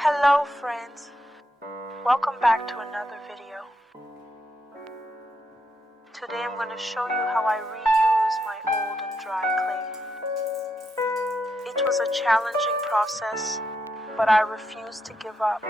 Hello friends, welcome back to another video. Today I'm going to show you how I reuse my old and dry clay. It was a challenging process, but I refused to give up.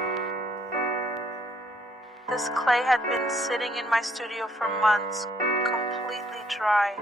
This clay had been sitting in my studio for months, completely dry,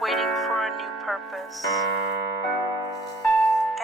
waiting for a new purpose.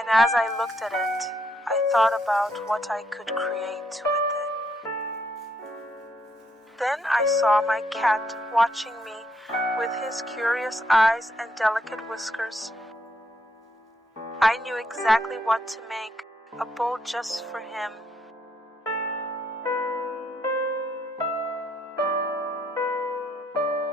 And as I looked at it, I thought about what I could create with it. Then I saw my cat watching me with his curious eyes and delicate whiskers. I knew exactly what to make, a bowl just for him.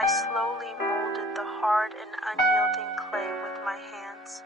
I slowly molded the hard and unyielding clay with my hands.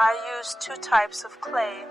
I used two types of clay,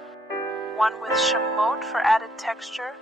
one with chamotte for added texture,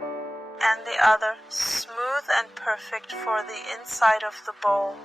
and the other smooth and perfect for the inside of the bowl,